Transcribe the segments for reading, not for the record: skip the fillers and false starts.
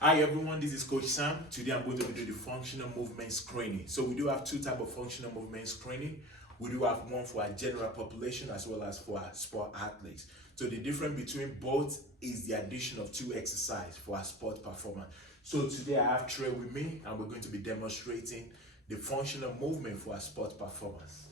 Hi everyone, this is Coach Sam. Today I'm going to be doing the functional movement screening. So we do have two types of functional movement screening. We do have one for our general population as well as for our sport athletes. So the difference between both is the addition of two exercises for our sport performance. So today I have Trey with me and we're going to be demonstrating the functional movement for our sport performance.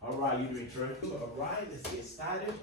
All right, you doing Trey? All right, let's get started.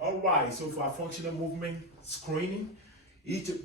All right, so for our functional movement screening,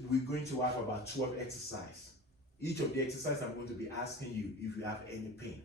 we're going to have about 12 exercises. Each of the exercises I'm going to be asking you if you have any pain.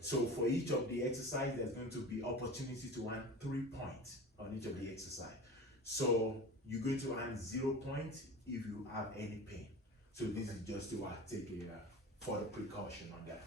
So for each of the exercise, there's going to be opportunity to earn 3 points on each of the exercise. So you're going to earn 0 points if you have any pain. So this is just to take a further precaution on that.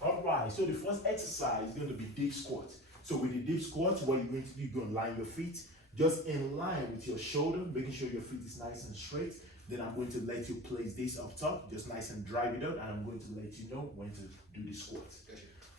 All right, so the first exercise is going to be deep squat. So with the deep squat, what you're going to do, you're going to line your feet just in line with your shoulder, making sure your feet is nice and straight. Then I'm going to let you place this up top, just nice and drive it out, and I'm going to let you know when to do the squat.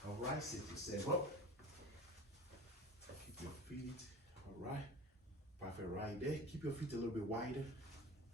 All right, set yourself up. Keep your feet, all right. Perfect right there. Keep your feet a little bit wider.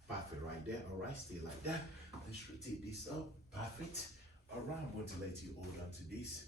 Perfect right there. All right, stay like that. Let's rotate this up. Perfect. All right, I'm going to let you hold on to this.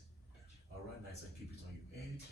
All right, nice and keep it on your edge.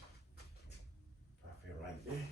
Perfect right there.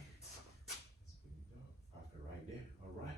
Perfect right there. All right.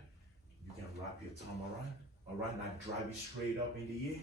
You can wrap your thumb around. All right, now drive it straight up in the air.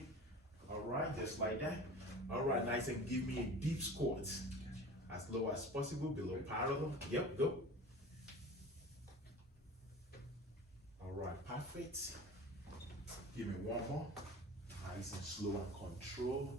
All right, just like that. All right, nice and give me a deep squat. As low as possible, below parallel. Yep, go. All right, perfect. Give me one more. Nice and slow and control.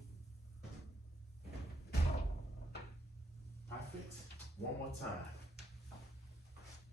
Perfect. One more time.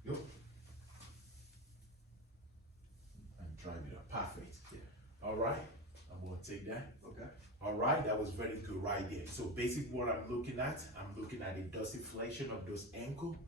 Go. And drive it up. Perfect. Yeah. All right. I'm going to take that. Okay. All right. That was very good right there. So basically what I'm looking at the dorsiflexion of those ankle.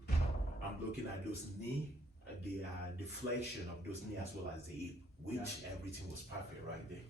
I'm looking at those knee, the deflection of those knee as well as the hip, which everything was perfect right there.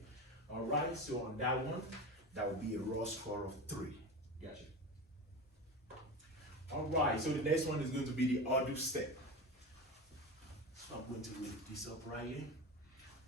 All right. So on that one, that would be a raw score of 3. Gotcha. All right, so the next one is going to be the Odoo step. So I'm going to lift this up right here.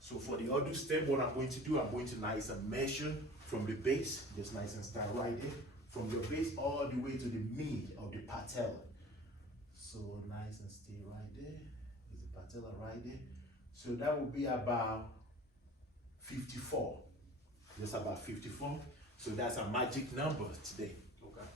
So for the Odoo step, what I'm going to do, I'm going to nice and measure from the base, just nice and start right there, from your base all the way to the mid of the patella. So nice and stay right there. There's the patella right there. So that will be about 54. Just about 54. So that's a magic number today. Okay.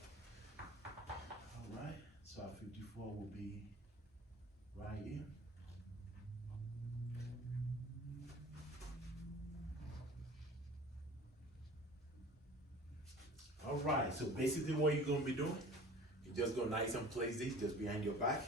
All right, so our 54 will be right here. All right, so basically what you're gonna be doing, you just go nice and place this just behind your back,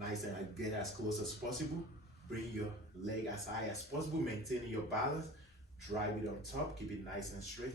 nice and get as close as possible. Bring your leg as high as possible, maintaining your balance. Drive it on top, keep it nice and straight,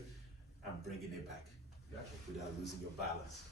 and bringing it back. Gotcha. Without losing your balance.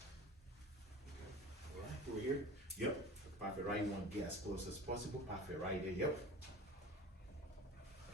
Okay. All right. Over here. Yep. Perfect right. You want to get as close as possible. Perfect right there. Yep.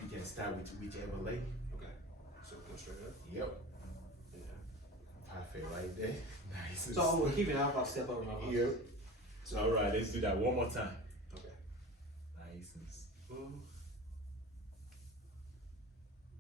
You can start with whichever leg. Okay. So go straight up. Yep. Yeah. Perfect right there. Nice. So I'm gonna keep it out. I'll step over my box. Yep. So all right, let's do that one more time. Okay. Nice and slow.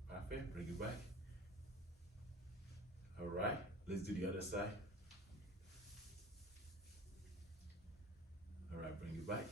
Perfect. Bring it back. All right. Let's do the other side. All right. Bring it back.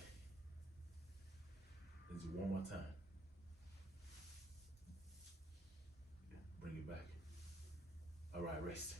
Let's do one more time. Bring it back. All right, rest.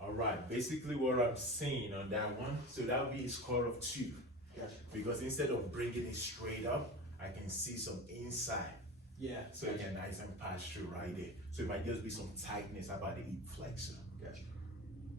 All right, basically what I'm saying on that one, so that would be a score of 2. Gotcha. Because instead of bringing it straight up, I can see some inside. Yeah. So it can nice and pass through right there. So it might just be some tightness about the hip flexor. Gotcha.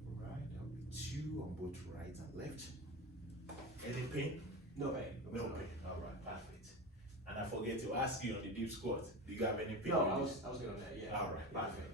All right, that would be 2 on both right and left. Any pain? No pain. No pain. All right, perfect. And I forget to ask you on the deep squat, do you have any pain? No, I was good on that. Yeah. All right, perfect.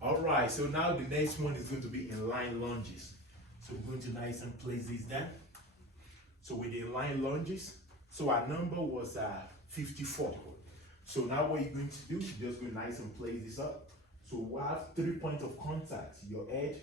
All right, so now the next one is going to be inline lunges. So we're going to nice and place this down. So with the inline lunges, so our number was 54. So now what you're going to do, you're just going to nice and place this up. So we'll have 3 points of contact, your edge,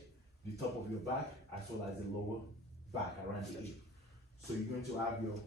the top of your back, as well as the lower back around the hip. So you're going to have your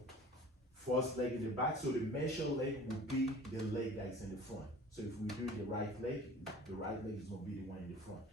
first leg in the back. So the measure leg will be the leg that is in the front. So if we do the right leg is gonna be the one in the front.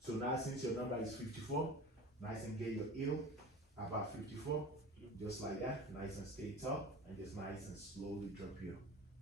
So now since your number is 54, nice and get your heel about 54, just like that, nice and stay tall, and just nice and slowly drop your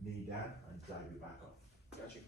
knee down and drive it back up. Got you.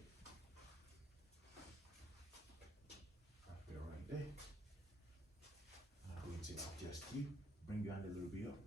Right there. I'm going to adjust you, bring your hand a little bit up,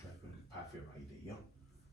drive it perfect right there, yo.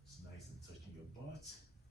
It's nice and touching your butt.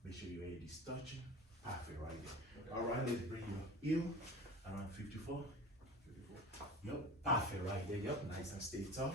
Make sure your head is touching. Perfect right there. Okay. Alright, let's bring your heel around 54. 54. Yep, perfect right there, yep. Nice and stay tall.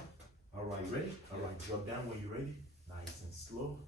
Alright, ready? Alright, drop down when you're ready. Nice and slow.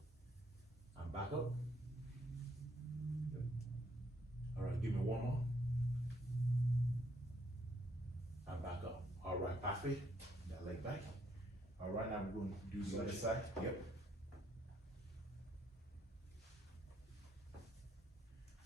And back up. Yep. Alright, give me one more. And back up. Alright, perfect. That leg back. Alright, now I'm going to do the other side. Yep.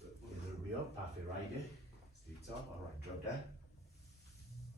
A little bit up, perfect right there. Stay tall. Alright, drop down.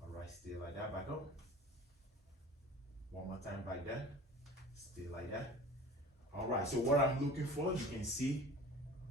Alright, stay like that, back up. One more time back down. Stay like that. Alright, so what I'm looking for, you can see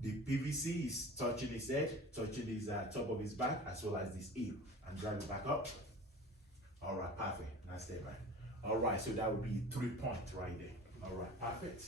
the PVC is touching his head, touching his top of his back, as well as this heel. And drive it back up. Alright, perfect. Now stay back. Alright, so that would be 3 points right there. Alright, perfect.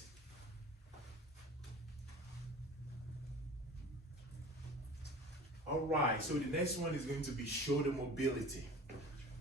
Alright, so the next one is going to be shoulder mobility.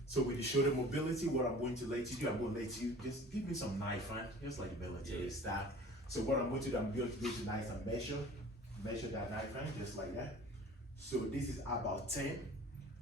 So with the shoulder mobility, what I'm going to let you do, I'm going to let you just give me some knife hand, just like the military style. So what I'm going to do, I'm going to go to nice and measure that knife hand, just like that. So this is about 10.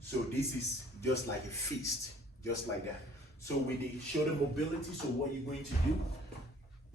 So this is just like a fist, just like that. So with the shoulder mobility, so what you're going to do,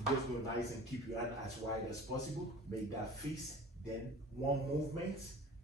just go nice and keep your hand as wide as possible, make that fist, then one movement,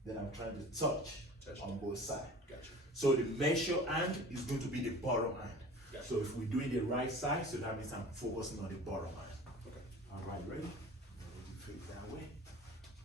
then I'm trying to touch on both sides. Gotcha. So the measure hand is going to be the bottom hand. Gotcha. So if we're doing the right side, so that means I'm focusing on the bottom hand. Okay. All right, ready? I'm going to face that way.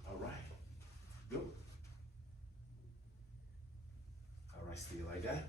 All right, go. All right, stay like that.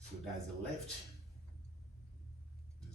So that's the left.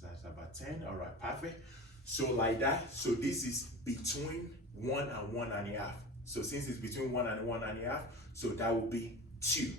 That's about 10. All right, perfect. So like that. So this is between 1 and 1.5. So since it's between 1 and 1.5, so that will be 2.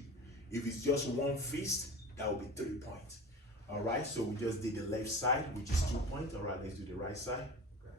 If it's just one fist, that will be 3 points. All right, so we just did the left side, which is 2 points. All right, let's do the right side. Okay.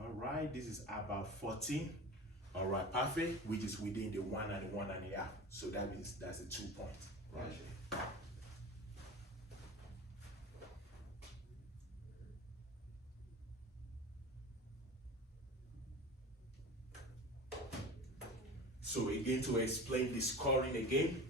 All right, this is about 14. All right, perfect, which is within the 1 and 1.5. So that means that's a 2 points. Right. Gotcha. So again, to explain the scoring again,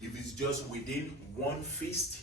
if it's just within one fist,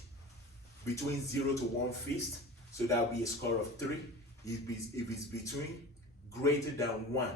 between 0 to 1 fist, so that will be a score of 3. If it's between greater than 1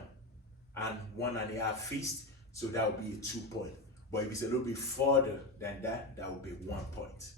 and 1.5 fist, so that will be a 2 point. But if it's a little bit further than that, that will be 1 point.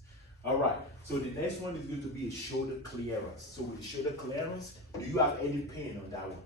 All right, so the next one is going to be a shoulder clearance. So with the shoulder clearance, do you have any pain on that one?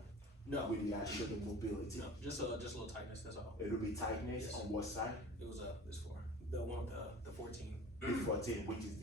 No. With the shoulder mobility? No, just a little tightness, that's all. A little bit tightness. Yes. On what side? It was this far. The one with the 14. The 14, which is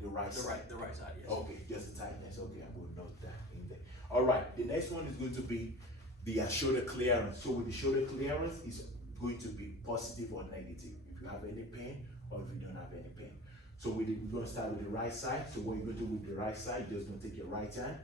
the right side. The right side, yes. Okay, just the tightness. Okay, I will note that in there. All right, the next one is going to be the shoulder clearance. So with the shoulder clearance, it's going to be positive or negative. If you have any pain or if you don't have any pain. So we're going to start with the right side. So what you're going to do with the right side, you're just going to take your right hand,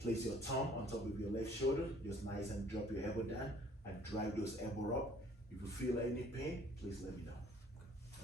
place your thumb on top of your left shoulder, just nice and drop your elbow down and drive those elbow up. If you feel any pain, please let me know.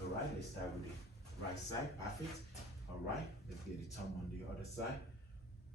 All right, let's start with the right side. Perfect. All right, let's get the thumb on the other side.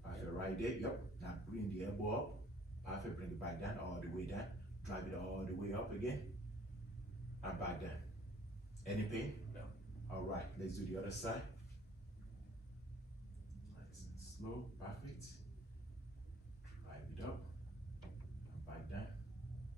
Perfect, right there. Yep. Now bring the elbow up. Perfect. Bring it back down, all the way down. Drive it all the way up again. And back down. Any pain? No. All right, let's do the other side. Nice and slow. Perfect. Drive it up. And back down.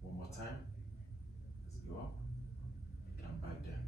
One more time. Let's go up. And back down.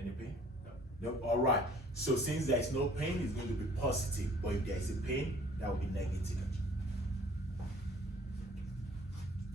Any pain? No. Nope. All right. So since there's no pain, it's going to be positive. But if there's a pain, that will be negative.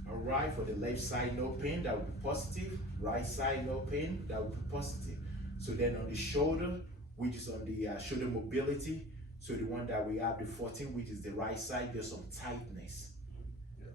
All right. For the left side, no pain. That will be positive. Right side, no pain. That will be positive. So then on the shoulder, which is on the shoulder mobility, So the one that we have, the 14, which is the right side, there's some tightness. Yeah.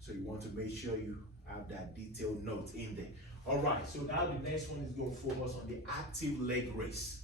So you want to make sure you have that detailed note in there. All right, so now the next one is going to focus on the active leg raise.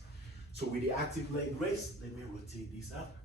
So with the active leg raise, let me rotate this up.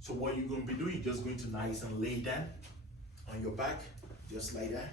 So what you're going to be doing, you're just going to nice and lay down on your back, just like that.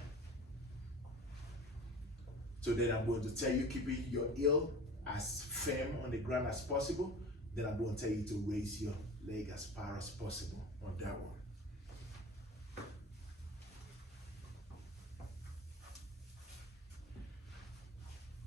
So then I'm going to tell you, keeping your heel as firm on the ground as possible. Then I'm going to tell you to raise your leg as far as possible on that one.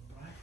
All right,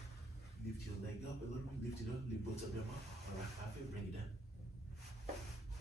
lift your leg up a little bit, lift it up, lift both of them up. All right, perfect, bring it down.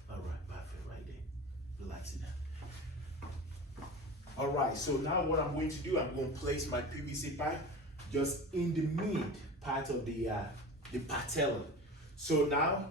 All right, perfect, right there. Relax it down. All right, so now what I'm going to do, I'm going to place my PVC pipe just in the mid part of the patella. So now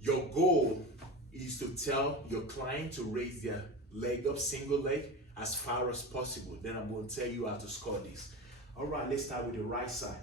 your goal is to tell your client to raise their leg up, single leg, as far as possible. Then I'm going to tell you how to score this. All right, let's start with the right side.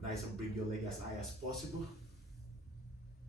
Nice and bring your leg as high as possible.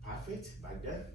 Perfect, back there.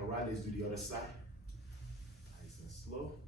All right, let's do the other side. Nice and slow.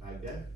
Back there.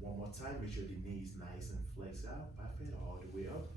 One more time, make sure the knee is nice and flexed out. Perfect, all the way up.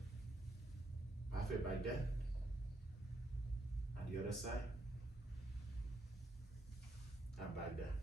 Perfect, back there. And the other side. And back there.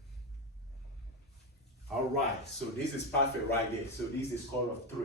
All right, so this is perfect right there. So this is score of 3.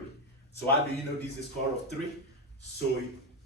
So how do you know this is score of 3? So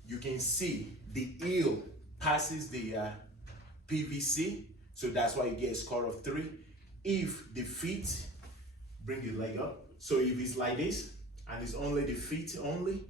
you can see the heel passes the PVC. So that's why you get a score of 3. If the feet, bring the leg up. So if it's like this, and it's only the feet only,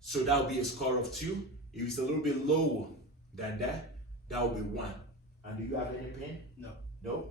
so that will be a score of 2. If it's a little bit lower than that, that will be 1. And do you have any pain? No. No?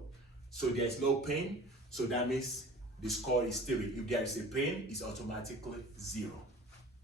So there's no pain, so that means the score is 3. If there is a pain, it's automatically 0.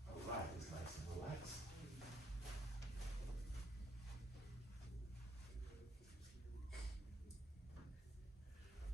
All right, it's nice and relaxed.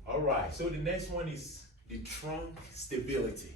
All right, so the next one is the trunk stability.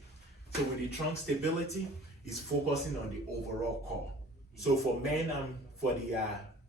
So with the trunk stability, it's focusing on the overall core. So for men and for the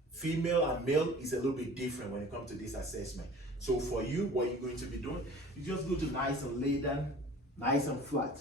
female and male, it's a little bit different when it comes to this assessment. So for you, what you're going to be doing, you just go to nice and lay down, nice and flat.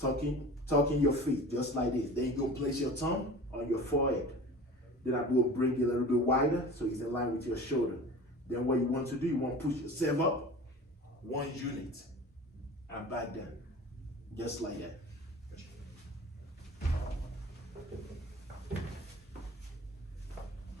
Tucking your feet, just like this. Then you go place your thumb on your forehead. Then I will bring it a little bit wider so it's in line with your shoulder. Then what you want to do, you want to push yourself up 1 unit and back down, just like that.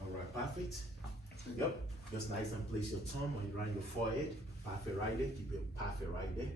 All right, perfect. Yep, just nice and place your thumb around your forehead. Perfect right there, keep it perfect right there.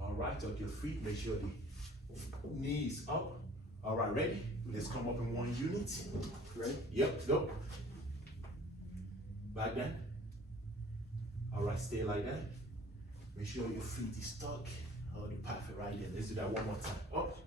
All right, tuck your feet, make sure the knees up. All right, ready? Let's come up in 1 unit. Ready? Yep, go. Back down. All right, stay like that. Make sure your feet is stuck. Oh, the perfect right there. Let's do that one more time. Up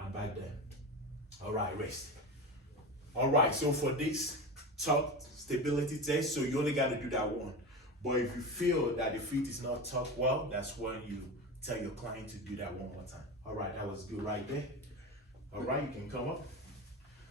and back there. All right, rest. All right, so for this tuck stability test, so you only got to do that one. But if you feel that the feet is not tucked well, that's when you tell your client to do that one more time. All right, that was good right there. All right, you can come up.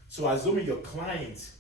So assuming your client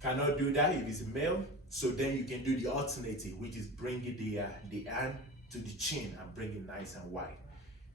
cannot do that if it's a male, so then you can do the alternative, which is bringing the hand to the chin and bring it nice and wide.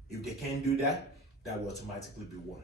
If they can't do that, that will automatically be 1.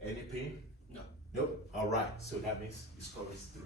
Any pain? No. Nope. All right, so that means the score is 3.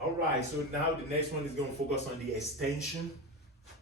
All right, so now the next one is going to focus on the extension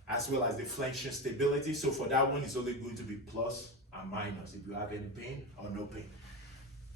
as well as the flexion stability. So for that one, it's only going to be plus and minus if you have any pain or no pain.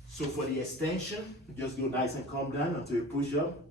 So for the extension, just go nice and calm down until you push up.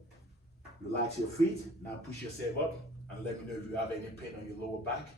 Relax your feet. Now push yourself up and let me know if you have any pain on your lower back.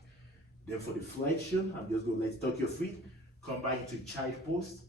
Then for the flexion, I'm just going to let you tuck your feet, come back into child pose,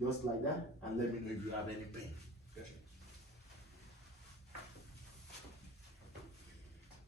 just like that, and let me know if you have any pain. Gotcha.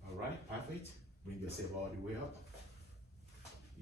All right, perfect. Bring yourself all the way up.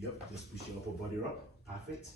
Yep, just push your upper body up. Perfect.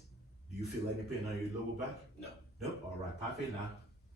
Do you feel any pain on your lower back? No. Nope. All right, perfect. Now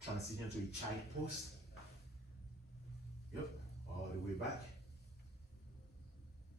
transition to a child pose. Yep, all the way back.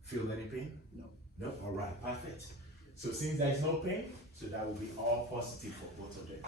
Feel any pain? No. No? All right, perfect. So since there is no pain, so that will be all positive for both of them.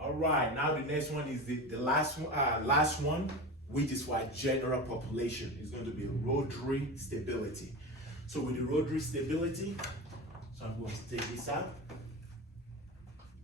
All right, now the next one is the last one, which is for our general population. It's going to be rotary stability. So with the rotary stability, so I'm going to take this out.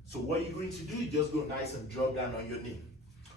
So what you're going to do is just go nice and drop down on your knee.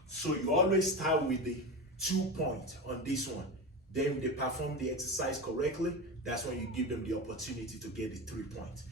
So you always start with the 2 point on this one. Then when they perform the exercise correctly, that's when you give them the opportunity to get the 3 point.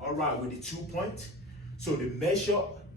All right, with the 2 point, so the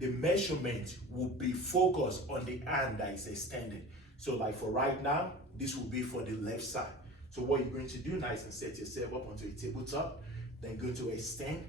measurement will be focused on the hand that is extended. So like for right now, this will be for the left side. So what you're going to do, nice and set yourself up onto a tabletop, then go to extend,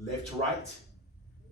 left to right.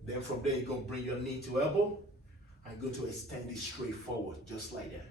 Then from there, you're going to bring your knee to elbow and go to extend it straight forward, just like that.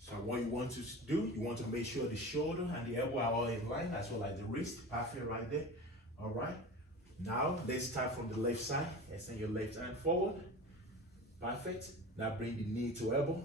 So what you want to do, you want to make sure the shoulder and the elbow are all in line, as well as the wrist. Perfect right there. All right. Now, let's start from the left side. Extend your left hand forward. Perfect. Now bring the knee to elbow.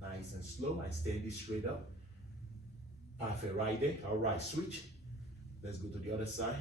Nice and slow. And stand it straight up. Perfect right there. All right, switch. Let's go to the other side.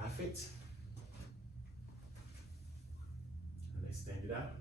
Perfect. And let's stand it out.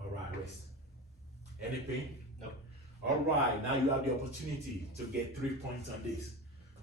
All right, rest. Any pain? No. All right, now you have the opportunity to get 3 points on this.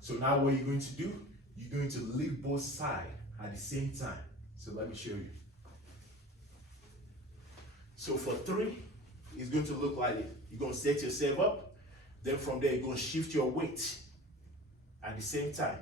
So now what you're going to do, you're going to lift both sides at the same time. So let me show you. So for 3, it's going to look like it. You're going to set yourself up. Then from there, you're going to shift your weight at the same time.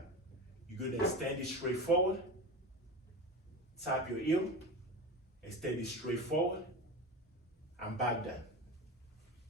You're going to extend it straight forward. Tap your heel. Extend it straight forward. And back down.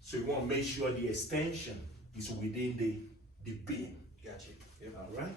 So you want to make sure the extension is within the beam. Got you. Yep. All right.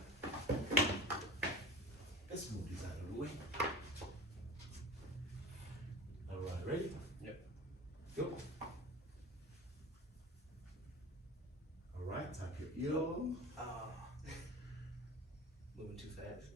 Let's move this out of the way. All right, ready? Yep. Go. All right, tap your heel. Moving too fast.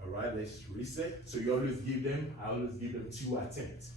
All right, let's reset. So I always give them 2 attempts.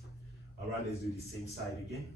All right, let's do the same side again.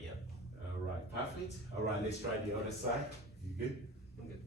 Yep. All right, perfect. All right, let's try the other side. You good? I'm good.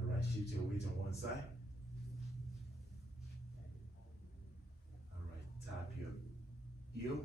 All right, shift your weight on one side. All right, tap your heel.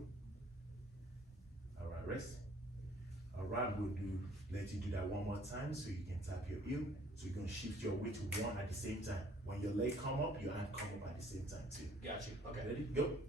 All right, rest. All right, I'm going to let you do that one more time so you can tap your heel. So you're going to shift your weight to one at the same time. When your leg come up, your hand come up at the same time too. Got you. Okay. Ready? Go.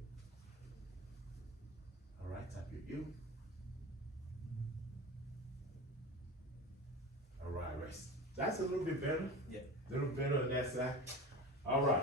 All right, tap your heel. All right, rest. That's a little bit better. Yeah. A little better on that side. All right.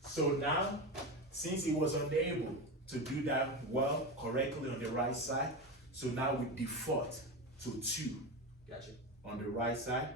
So now, since he was unable to do that well, correctly on the right side, so now we default to 2 Got you. on the right side.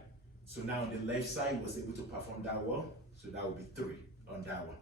So now on the left side, he was able to perform that well. So that would be 3 on that one.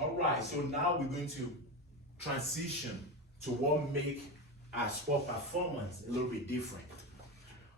All right, so now we're going to transition to what make our sport performance a little bit different.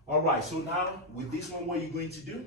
All right, so now with this one, what you're going to do,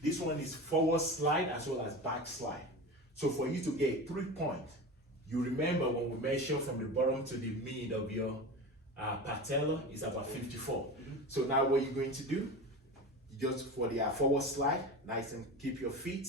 this one is forward slide as well as back slide. So for you to get 3 points, you remember when we measure from the bottom to the mid of your patella is about 54. So now what you're going to do, you just for the forward slide, nice and keep your feet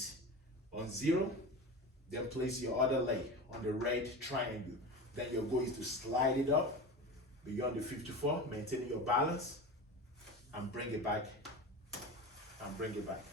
on 0, then place your other leg on the red triangle. Then your goal is to slide it up beyond the 54, maintaining your balance, and bring it back, and bring it back.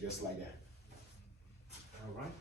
Just like that. All right.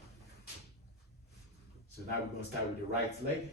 So now we're going to start with the right leg.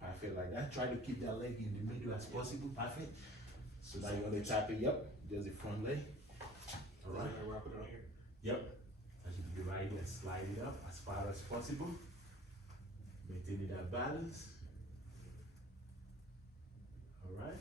Perfect, like that. Try to keep that leg in the middle as possible. Perfect. So now you're going to tap it up. Just the front leg. All right. Wrap it on here. Yep. As you do right there, slide it up as far as possible. Maintaining that balance. All right.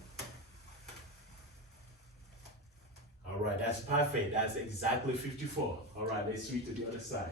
All right, that's perfect. That's exactly 54. All right, let's switch to the other side.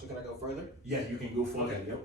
So can I go further? Yeah, you can go further. Okay. Yep.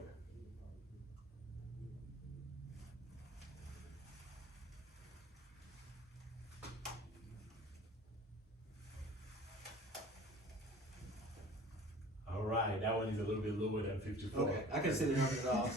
one is a little bit lower than 54. Okay, I couldn't see the numbers at all.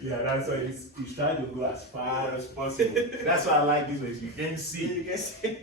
Yeah, that's why he's trying to go as far as possible. That's why I like this one. You can see. You can see.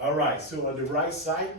All right, so on the right side,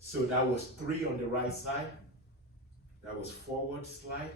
so that was 3 on the right side. That was forward slide.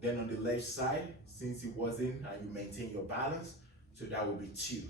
Then on the left side, since it wasn't and you maintain your balance, so that will be 2.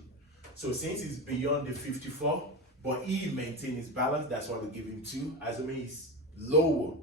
So since it's beyond the 54, but he maintained his balance, that's why we give him 2. Assuming he's lower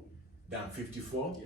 than 54,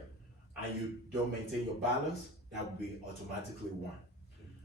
and you don't maintain your balance, that will be automatically 1.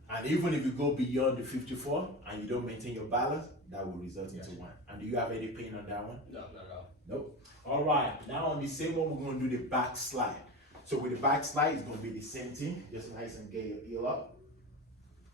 And even if you go beyond the 54 and you don't maintain your balance, that will result into 1. And do you have any pain on that one? No, not at all. Nope. All right, now on the same one, we're going to do the back slide. So with the back slide, it's going to be the same thing. Just nice and get your heel up.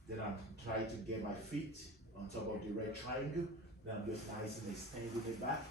Then I'm trying to get my feet on top of the red triangle. Then I'm just nice and extending it back,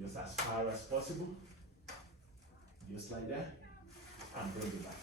just as far as possible. Just like that. And bring it back.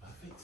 Perfect.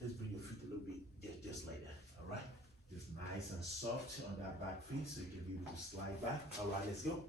Let's bring your feet a little bit, just like that. All right, just nice and soft on that back feet, so you can be able to slide back. All right, let's go.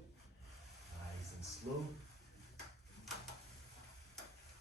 Nice and slow.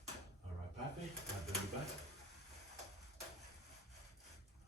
All right, perfect. Now bring it back.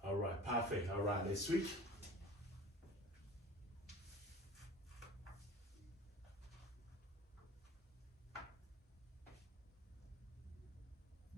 All right, perfect. All right, let's switch.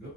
Go.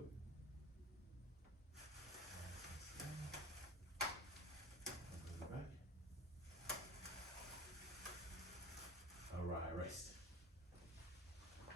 Rest.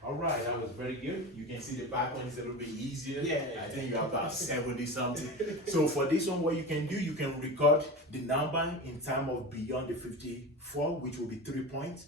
All right, that was very good. You can see the back one is a little bit easier. Yeah. I think you have about 70 something. So for this one, what you can do, you can record the number in time of beyond the 54, which will be 3 points.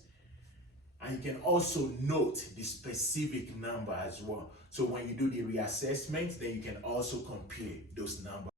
And you can also note the specific number as well. So when you do the reassessment, then you can also compare those numbers.